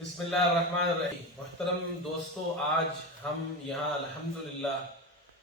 بسم اللہ الرحمن الرحیم. محترم دوستو، آج ہم یہاں الحمدللہ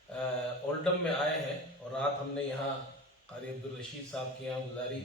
اولڈم میں آئے ہیں اور رات ہم نے یہاں قاری عبدالرشید صاحب کے یہاں گزاری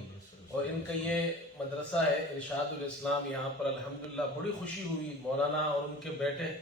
اور ان کا یہ مدرسہ ہے ارشاد الاسلام. یہاں پر الحمدللہ بڑی خوشی ہوئی. مولانا اور ان کے بیٹے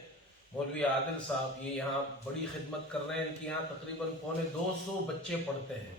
مولوی عادل صاحب یہ یہاں بڑی خدمت کر رہے ہیں. ان کے یہاں تقریباً 250 بچے پڑھتے ہیں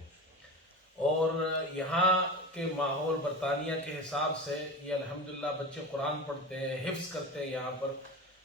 اور یہاں کے ماحول برطانیہ کے حساب سے یہ الحمدللہ بچے قرآن پڑھتے ہیں، حفظ کرتے ہیں. یہاں پر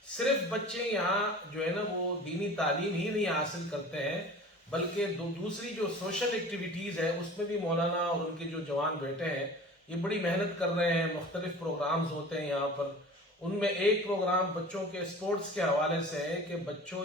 صرف بچے یہاں جو ہے نا وہ دینی تعلیم ہی نہیں حاصل کرتے ہیں بلکہ دوسری جو سوشل ایکٹیویٹیز ہے اس میں بھی مولانا اور ان کے جو جوان بیٹے ہیں یہ بڑی محنت کر رہے ہیں. مختلف پروگرامز ہوتے ہیں یہاں پر. ان میں ایک پروگرام بچوں کے سپورٹس کے حوالے سے ہے کہ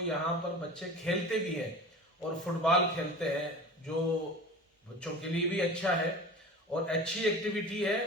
یہاں پر بچے کھیلتے بھی ہیں اور فٹ بال کھیلتے ہیں جو بچوں کے لیے بھی اچھا ہے اور اچھی ایکٹیویٹی ہے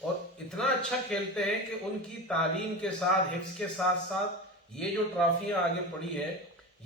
اور اتنا اچھا کھیلتے ہیں کہ ان کی تعلیم کے ساتھ حفظ کے ساتھ ساتھ یہ جو ٹرافیاں آگے پڑی ہے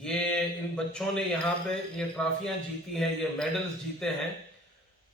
یہ ان بچوں نے یہاں پہ یہ ٹرافیاں جیتی ہیں، یہ میڈلز جیتے ہیں.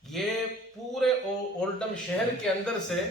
یہ پورے اولڈم شہر کے اندر سے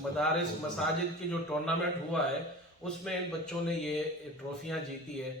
مدارس مساجد کی جو ٹورنامنٹ ہوا ہے اس میں ان بچوں نے یہ ٹرافیاں جیتی ہے.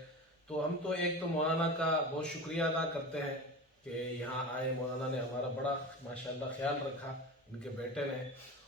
تو ہم تو ایک تو مولانا کا بہت شکریہ ادا کرتے ہیں کہ یہاں آئے. مولانا نے ہمارا بڑا ماشاءاللہ خیال رکھا، ان کے بیٹے نے.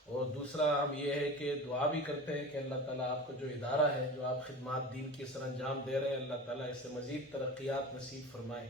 اور دوسرا ہم یہ ہے کہ دعا بھی کرتے ہیں کہ اللہ تعالیٰ آپ کا جو ادارہ ہے جو آپ خدمات دین کی سر انجام دے رہے ہیں اللہ تعالیٰ اس سے مزید ترقیات نصیب فرمائے.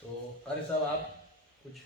تو قاری صاحب آپ کچھ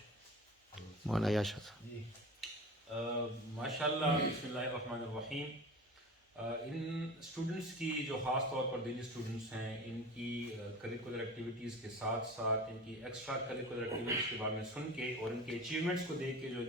مولانا یاشا جی ماشاءاللہ. بسم اللہ الرحمن الرحیم. ان اسٹوڈنٹس کی جو خاص طور پر دینی اسٹوڈنٹس ہیں ان کی کریکولر ایکٹیویٹیز کے ساتھ ساتھ ان کی ایکسٹرا کریکولر ایکٹیویٹیز کے بارے میں سن کے اور ان کے اچیومنٹس کو دیکھ کے جو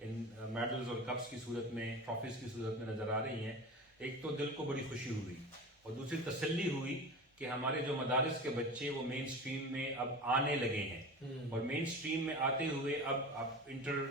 ان میڈلز اور کپس کی صورت میں ٹرافیز کی صورت میں نظر آ رہی ہیں، ایک تو دل کو بڑی خوشی ہوئی اور دوسری تسلی ہوئی کہ ہمارے جو مدارس کے بچے وہ مین سٹریم میں اب آنے لگے ہیں اور مین سٹریم میں آتے ہوئے اب انٹر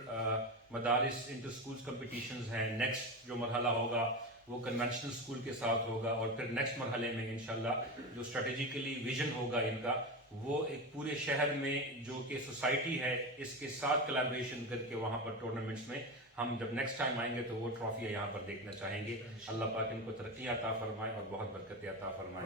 مدارس انٹر سکولز کمپٹیشنز ہیں. نیکسٹ جو مرحلہ ہوگا وہ کنونشنل سکول کے ساتھ ہوگا اور پھر نیکسٹ مرحلے میں انشاءاللہ جو اسٹریٹجیکلی ویژن ہوگا ان کا وہ ایک پورے شہر میں جو کہ سوسائٹی ہے اس کے ساتھ کلیبریشن کر کے وہاں پر ٹورنامنٹس میں ہم جب نیکسٹ ٹائم آئیں گے تو وہ ٹرافیاں یہاں پر دیکھنا چاہیں گے. اللہ پاک ان کو ترقی عطا فرمائے اور بہت برکت عطا فرمائے.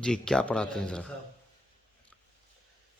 جی کیا پڑھاتے ہیں ذرا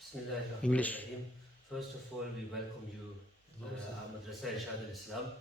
بسم اللہ الرحمن انگلش. الرحیم. First of all, we welcome you our madrasa Irshad al-Islam.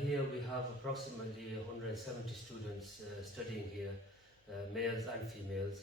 Here we have approximately 170 students studying here, males and females,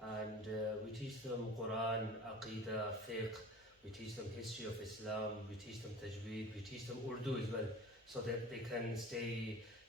and we teach them Quran, Aqidah, Fiqh, we teach them history of Islam, we teach them Tajweed, we teach them Urdu as well, so that they can stay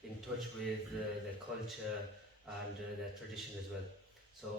in touch with their culture and their tradition as well. So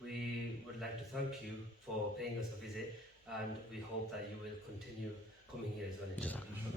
we would like to thank you for paying us a visit and we hope that you will continue coming here as well.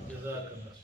جزاک اللہ.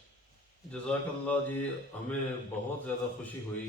جزاک اللہ جی. ہمیں بہت زیادہ خوشی ہوئی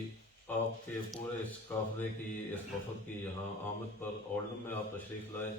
آپ کے پورے اس قافلے کی اس وفد کی یہاں آمد پر. اولڈم میں آپ تشریف لائے.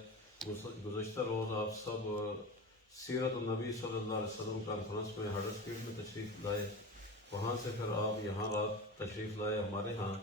گزشتہ روز آپ سب سیرت النبی صلی اللہ علیہ وسلم کانفرنس میں ہڈرسفیلڈ میں تشریف لائے. وہاں سے پھر آپ یہاں رات تشریف لائے ہمارے ہاں.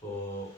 تو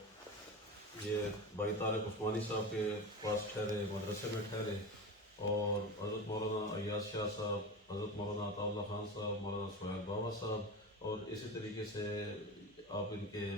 یہ بھائی طارق عثمانی صاحب کے پاس ٹھہرے، مدرسے میں ٹھہرے اور حضرت مولانا ایاز شاہ صاحب، حضرت مولانا عطا اللہ خان صاحب، مولانا سہیل بابا صاحب اور اسی طریقے سے آپ ان کے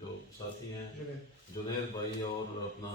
جو ساتھی ہیں جنید بھائی اور اپنا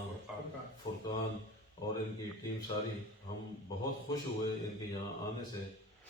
فرقان اور ان کی ٹیم ساری. ہم بہت خوش ہوئے ان کے یہاں آنے سے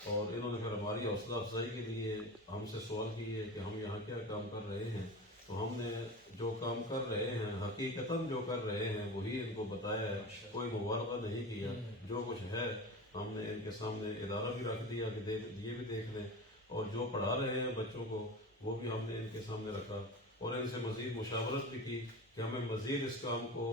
اور انہوں نے پھر ہماری حوصلہ افزائی کے لیے ہم سے سوال کیے کہ ہم یہاں کیا کام کر رہے ہیں. تو ہم نے جو کام کر رہے ہیں حقیقتاً جو کر رہے ہیں وہی ان کو بتایا ہے، کوئی مبالغہ نہیں کیا. جو کچھ ہے ہم نے ان کے سامنے ادارہ بھی رکھ دیا کہ یہ بھی دیکھ لیں اور جو پڑھا رہے ہیں بچوں کو وہ بھی ہم نے ان کے سامنے رکھا اور ان سے مزید مشاورت بھی کی کہ ہمیں مزید اس کام کو،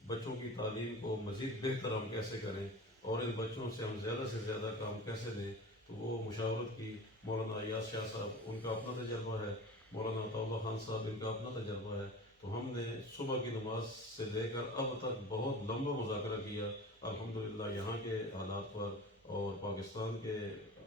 بچوں کی تعلیم کو مزید بہتر ہم کیسے کریں اور ان بچوں سے ہم زیادہ سے زیادہ کام کیسے دیں. تو وہ مشاورت کی. مولانا ایاز شاہ صاحب ان کا اپنا تجربہ ہے، مولانا عطا اللہ خان صاحب ان کا اپنا تجربہ ہے. تو ہم نے صبح کی نماز سے لے کر اب تک بہت لمبا مذاکرہ کیا الحمدللہ یہاں کے حالات پر اور پاکستان کے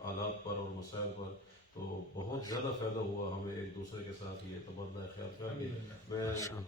حالات پر اور مسائل پر. تو بہت زیادہ فائدہ ہوا ہمیں ایک دوسرے کے ساتھ یہ تبادلہ خیال کر کے. میں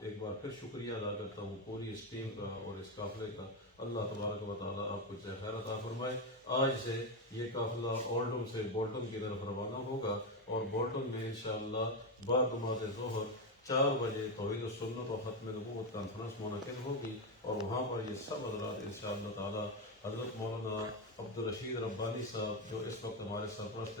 ایک بار پھر شکریہ ادا کرتا ہوں پوری اس ٹیم کا اور اس قافلے کا. اللہ تبارک و تعالیٰ آپ کو خیر عطا فرمائے. آج سے یہ قافلہ اولڈم سے بولٹن کی طرف روانہ ہوگا اور بولٹن انشاءاللہ بعد نماز ظہر 4 بجے توحید و سنت و ختم نبوت کانفرنس منعقد ہوگی، اور وہاں پر یہ سب حضرات انشاءاللہ تعالی حضرت مولانا عبدالرشید ربانی صاحب جو اس وقت ہمارے سرپرست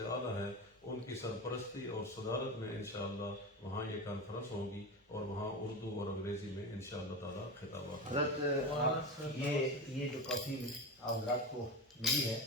اعلیٰ ہیں، ان کی سرپرستی اور صدارت میں انشاءاللہ وہاں یہ کانفرنس ہوگی، اور وہاں اردو اور انگریزی میں انشاءاللہ تعالی خطابات۔ حضرت یہ جو کافی آپ حضرات کو ملی ہے،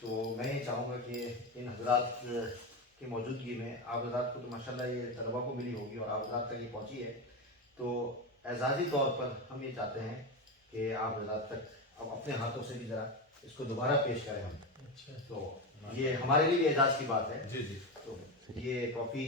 تو میں یہ چاہوں گا کہ ان حضرات کی موجودگی میں آپ حضرات کو تو ماشاءاللہ یہ طلبہ کو ملی ہوگی اور آپ حضرات تک یہ پہنچی ہے، تو اعزازی طور پر ہم یہ چاہتے ہیں کہ آپ حضرات تک اب اپنے ہاتھوں سے بھی ذرا اس کو دوبارہ پیش کریں ہم، تو یہ ہمارے لیے بھی اعزاز کی بات ہے۔ جی جی، تو یہ کافی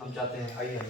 ہم چاہتے ہیں، آئیے ہم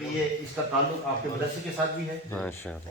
یہ اس کا تعلق آپ کے مدرسے کے ساتھ بھی ہے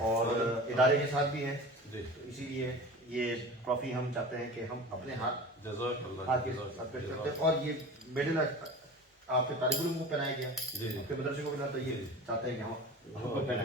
اور ادارے کے ساتھ بھی ہے، تو اسی لیے یہ ٹرافی ہم چاہتے ہیں کہ ہم اپنے ہاتھ جزاک اللہ، کے ساتھ پیش کرتے ہیں، اور یہ میڈل آپ کے طالب علم کو پہنایا گیا، آپ کے مدرسے کو پہنا، تو یہ چاہتے ہیں کہ ہم کو پہنائیں۔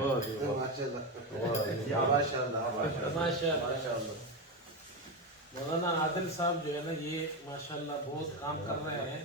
مولانا عادل صاحب جو ہے نا، یہ ماشاءاللہ بہت کام کر رہے ہیں،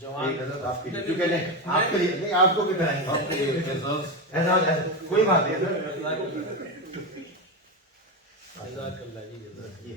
جوان ایک حضرت آپ کے لیے، کیونکہ نہیں آپ کے لیے نہیں، آپ کو بھی پہنائیں گے، آپ کے لیے اعزاز۔ اعزاز کوئی بات نہیں، جزاک اللہ جی، جزاک یہ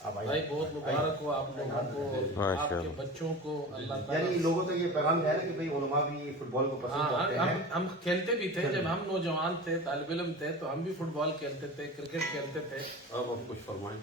آپ بھائی، آئیے۔ بہت مبارک ہو آپ لوگوں کو، آپ کے بچوں کو اللہ یعنی تعالیٰ۔ لوگوں تک یہ پیغام ہے نا کہ بھئی علماء بھی فٹ بال کو پسند کرتے ہیں۔ ہم کھیلتے بھی تھے، جب ہم نوجوان تھے، طالب علم تھے، تو ہم بھی فٹ بال کھیلتے تھے، کرکٹ کھیلتے تھے۔ اب آپ کچھ فرمائیں۔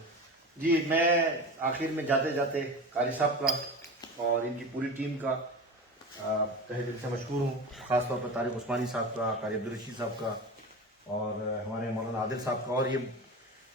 جی، میں آخر میں جاتے جاتے قاری صاحب کا اور ان کی پوری ٹیم کا تہہ دل سے مشکور ہوں، خاص طور پر طارق عثمانی صاحب کا، قاری عبدالرشید صاحب کا، اور ہمارے مولانا عادل صاحب کا۔ اور یہ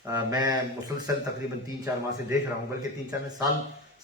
میں مسلسل تقریباً 3-4 ماہ سے دیکھ رہا ہوں، بلکہ 3-4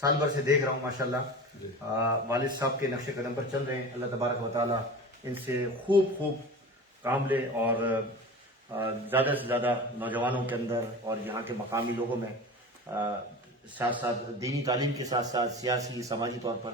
سال بھر سے دیکھ رہا ہوں ماشاءاللہ، والد صاحب کے نقش قدم پر چل رہے ہیں۔ اللہ تبارک و تعالیٰ ان سے خوب کام لے، اور زیادہ سے زیادہ نوجوانوں کے اندر اور یہاں کے مقامی لوگوں میں ساتھ ساتھ دینی تعلیم کے ساتھ ساتھ سیاسی سماجی طور پر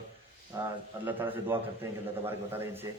اللہ تعالیٰ سے دعا کرتے ہیں کہ اللہ تبارک و تعالیٰ ان سے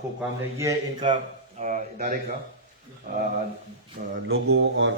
خوب کام لے۔ یہ ان کا ادارے کا لوگو اور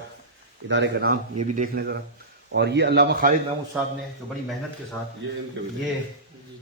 ادارے کا نام یہ بھی دیکھ لیں ذرا، اور یہ علامہ خالد محمود صاحب نے جو بڑی محنت کے ساتھ یہ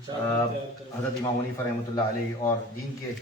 حضرت امام حنیفہ رحمۃ اللہ علیہ اور دین کے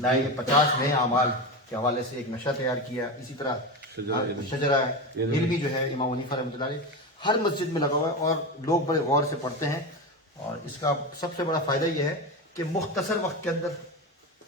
نئے 50 نئے اعمال کے حوالے سے ایک نشہ تیار کیا۔ اسی طرح شجرہ علمی جو ہے امام حنیفہ رحمۃ اللہ علیہ ہر مسجد میں لگا ہوا ہے، اور لوگ بڑے غور سے پڑھتے ہیں، اور اس کا سب سے بڑا فائدہ یہ ہے کہ مختصر وقت کے اندر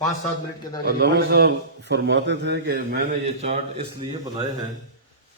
5-7 منٹ کے اندر علامہ صاحب فرماتے تھے کہ میں نے یہ چارٹ اس لیے بنائے ہیں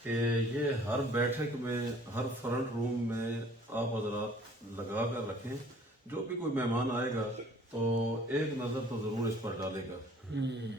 کہ یہ ہر بیٹھک میں، ہر فرنٹ روم میں آپ حضرات لگا کر رکھیں، جو بھی کوئی مہمان آئے گا تو ایک نظر تو ضرور اس پر ڈالے گا۔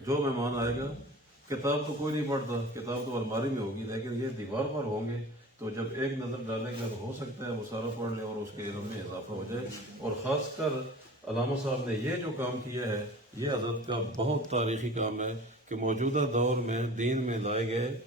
جو مہمان آئے گا، کتاب تو کوئی نہیں پڑھتا، کتاب تو الماری میں ہوگی، لیکن یہ دیوار پر ہوں گے، تو جب ایک نظر ڈالے گا تو ہو سکتا ہے وہ سارا پڑھ لے اور اس کے علم میں اضافہ ہو جائے۔ اور خاص کر علامہ صاحب نے یہ جو کام کیا ہے، یہ حضرت کا بہت تاریخی کام ہے کہ موجودہ دور میں دین میں لائے گئے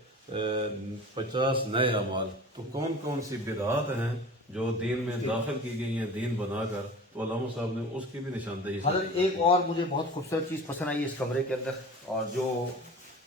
50 نئے اعمال، تو کون کون سی بدعات ہیں جو دین میں داخل کی گئی ہیں دین بنا کر، تو علامہ صاحب نے اس کی بھی نشاندہی۔ حضرت ایک اور مجھے بہت خوبصورت چیز پسند آئی اس کمرے کے اندر، اور جو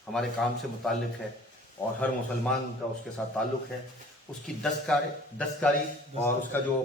ہمارے کام سے متعلق ہے اور ہر مسلمان کا اس کے ساتھ تعلق ہے، اس کی دستکاری اور اس کا جو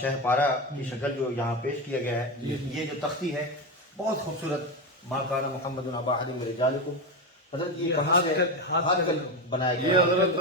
شہ پارہ کی شکل جو یہاں پیش کیا گیا ہے، یہ جو تختی ہے بہت خوبصورت، ما کان محمد ابا احد من رجالکم، حضرت یہ کہاں سے ہاتھ کا بنایا گیا؟ یہ حضرت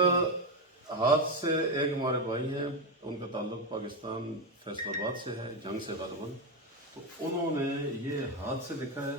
ہاتھ سے، ایک ہمارے بھائی ہیں ان کا تعلق پاکستان فیصل آباد سے ہے، جنگ سے غالباً، تو انہوں نے یہ ہاتھ سے لکھا ہے۔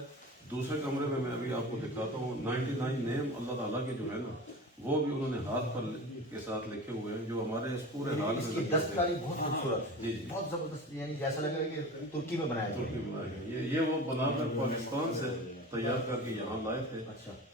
دوسرے کمرے میں میں ابھی آپ کو دکھاتا ہوں، 99 نیم اللہ تعالیٰ کے جو ہے نا، وہ بھی انہوں نے ہاتھ پر کے ساتھ لکھے ہوئے ہیں، جو ہمارے اس پورے حال اس میں کی دستکاری بہت خوبصورت، بہت زبردست، یعنی جیسا لگ رہا ہے کہ ترکی میں بنایا گیا۔ یہ وہ بنا کر پاکستان سے تیار کر کے یہاں لائے تھے،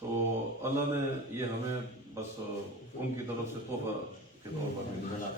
تو اللہ نے یہ ہمیں بس ان کی طرف سے تحفہ کے طور پر ملا۔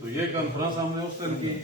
تو یہ کانفرنس ہم نے اس دن کی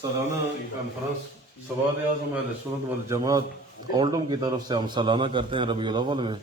سالانہ کانفرنس سواد اعظم اہل سنت والجماعت اولڈم کی طرف سے ہم سالانہ کرتے ہیں ربیع الاول میں،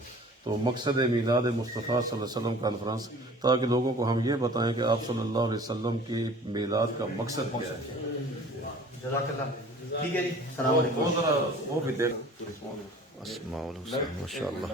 تو مقصد میلاد مصطفیٰ صلی اللہ علیہ وسلم کانفرنس، تاکہ لوگوں کو ہم یہ بتائیں کہ آپ صلی اللہ علیہ وسلم کی میلاد کا مقصد کیا ہے۔ جزاک اللہ، ٹھیک ہے جی، السلام علیکم۔ وہ ذرا وہ بھی دیکھ، ماشاء اللہ،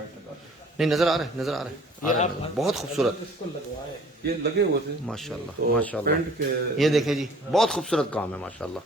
نہیں نظر آ رہے ہیں، بہت خوبصورت، یہ لگے ہوئے تھے ماشاء اللہ ماشاء اللہ، پینٹ کے یہ دیکھیں جی، بہت خوبصورت کام ہے ماشاء اللہ۔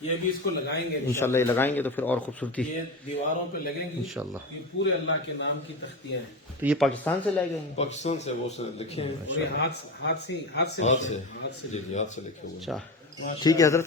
یہ بھی اس کو لگائیں گے انشاءاللہ یہ لگائیں گے تو پھر اور خوبصورتی یہ دیواروں پہ لگیں گی انشاءاللہ. یہ پورے اللہ کے نام کی تختیاں ہیں تو یہ پاکستان سے لائے گئے ہیں؟ پاکستان سے وہ لکھے ہیں. اور یہ ہاتھ سے ہاتھ سے جی جی ہاتھ سے لکھے ہوئے. اچھا ٹھیک ہے حضرت،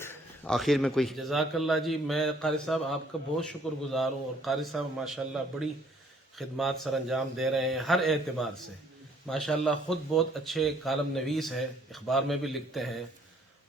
آخر میں کوئی جزاک اللہ جی. میں قاری صاحب آپ کا بہت شکر گزار ہوں، اور قاری صاحب ماشاءاللہ بڑی خدمات سر انجام دے رہے ہیں ہر اعتبار سے. ماشاءاللہ خود بہت اچھے کالم نویس ہیں، اخبار میں بھی لکھتے ہیں،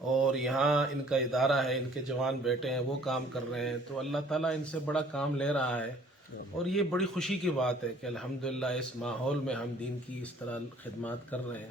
اور یہاں ان کا ادارہ ہے، ان کے جوان بیٹے ہیں وہ کام کر رہے ہیں. تو اللہ تعالیٰ ان سے بڑا کام لے رہا ہے، اور یہ بڑی خوشی کی بات ہے کہ الحمدللہ اس ماحول میں ہم دین کی اس طرح خدمات کر رہے ہیں.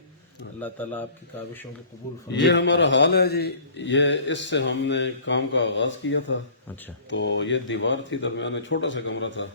اللہ تعالیٰ آپ کی کاوشوں کو قبول فرمائے. یہ ہمارا حال ہے جی. یہ اس سے ہم نے کام کا آغاز کیا تھا. اچھا تو یہ دیوار تھی، درمیان میں چھوٹا سا کمرہ تھا.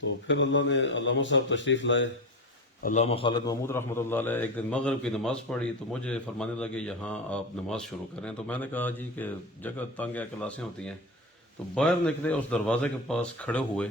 تو پھر اللہ نے علامہ صاحب تشریف لائے، علامہ خالد محمود رحمۃ اللہ علیہ. ایک دن مغرب کی نماز پڑھی تو مجھے فرمانے لگے یہاں آپ نماز شروع کریں. تو میں نے کہا جی کہ جگہ تنگ ہے، کلاسیں ہوتی ہیں. تو باہر نکلے، اس دروازے کے پاس کھڑے ہوئے،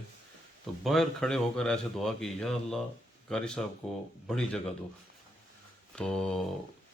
تو باہر کھڑے ہو کر ایسے دعا کی، یا اللہ قاری صاحب کو بڑی جگہ دو. تو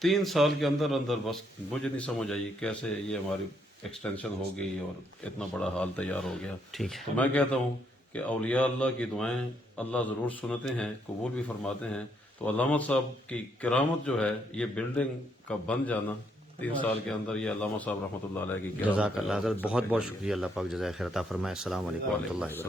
3 سال کے اندر اندر بس مجھے نہیں سمجھ آئی کیسے یہ ہماری ایکسٹینشن ہو گئی اور اتنا بڑا حال تیار ہو گیا. ٹھیک ہے. تو میں کہتا ہوں کہ اولیاء اللہ کی دعائیں اللہ ضرور سنتے ہیں، قبول بھی فرماتے ہیں. تو علامہ صاحب کی کرامت جو ہے، یہ بلڈنگ کا بن جانا 3 سال کے اندر، یہ علامہ صاحب رحمۃ اللہ علیہ کی کرامت جزاک ہے. اللہ حضرت، بہت بہت شکریہ. اللہ پاک جزائے خیر عطا فرمائے. السلام علیکم و رحمۃ اللہ وبرکاتہ.